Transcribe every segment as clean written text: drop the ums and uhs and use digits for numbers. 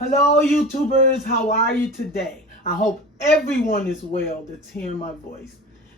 Hello YouTubers, how are you today? I hope everyone is well that's hearing my voice.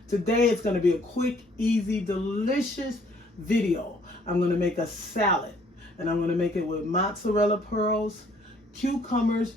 Today it's going to be a quick, easy, delicious video. I'm going to make a salad and I'm going to make it with mozzarella pearls, cucumbers,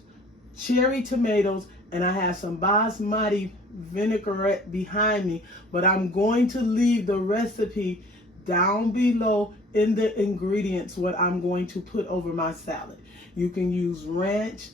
cherry tomatoes, and I have some basmati vinaigrette behind me, but I'm going to leave the recipe down below in the ingredients what I'm going to put over my salad. You can use ranch,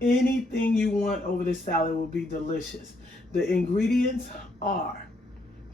anything you want over the salad will be delicious. The ingredients are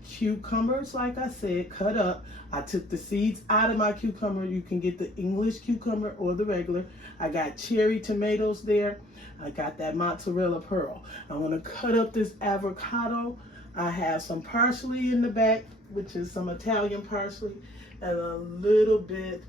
cucumbers, like I said, cut up. I took the seeds out of my cucumber. You can get the English cucumber or the regular. I got cherry tomatoes there. I got that mozzarella pearl. I'm going to cut up this avocado. I have some parsley in the back, which is some Italian parsley, and a little bit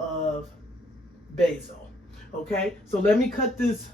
of basil. Okay, so let me cut this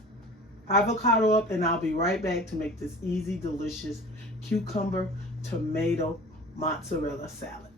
avocado up and I'll be right back to make this easy, delicious cucumber, tomato, mozzarella salad.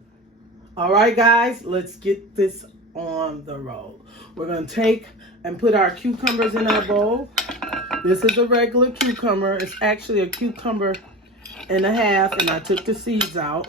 All right, guys, let's get this on the roll. We're going to take and put our cucumbers in our bowl. This is a regular cucumber. It's actually a cucumber and a half, and I took the seeds out.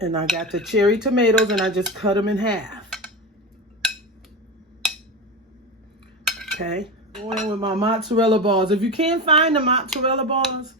And I got the cherry tomatoes and I just cut them in half. Okay, going with my mozzarella balls. If you can't find the mozzarella balls,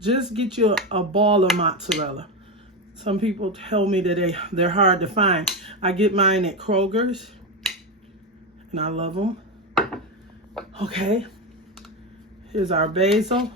just get you a ball of mozzarella. Some people tell me that they're hard to find. I get mine at Kroger's, and I love them. Okay, here's our basil,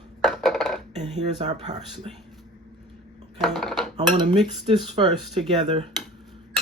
and here's our parsley. Okay, I want to mix this first together,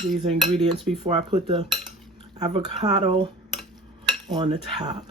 these ingredients, before I put the avocado on the top.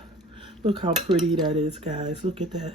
Look how pretty that is, guys. Look at that.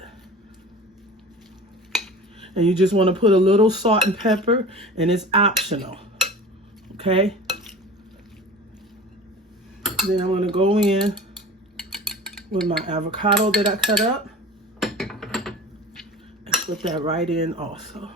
And you just want to put a little salt and pepper, and it's optional. Okay? Then I'm going to go in with my avocado that I cut up and put that right in also.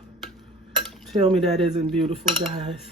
Tell me that isn't beautiful, guys.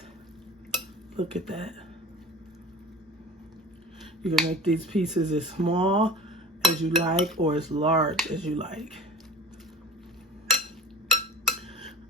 Look at that. You can make these pieces as small as you like or as large as you like.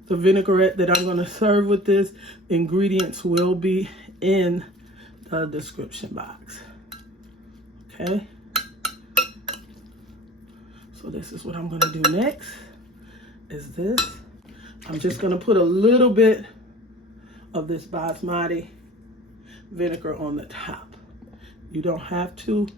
The vinaigrette that I'm going to serve with this, ingredients will be in the description box. Okay? So this is what I'm going to do next, is this. I'm just going to put a little bit of this basmati vinegar on the top. You don't have to,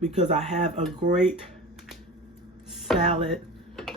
because I have a great salad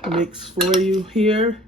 mix for you here,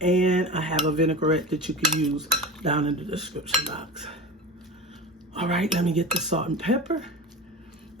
and I have a vinaigrette that you can use down in the description box. All right, let me get the salt and pepper,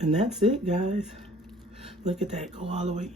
and that's it, guys. Look at that, go all the way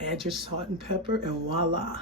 in. Add your salt and pepper, and voila.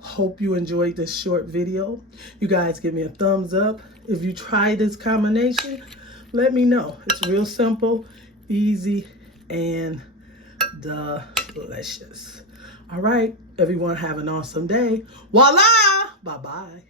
Hope you enjoyed this short video. You guys give me a thumbs up. If you try this combination, let me know. It's real simple, easy, and delicious. All right, everyone, have an awesome day. Voila! Bye-bye.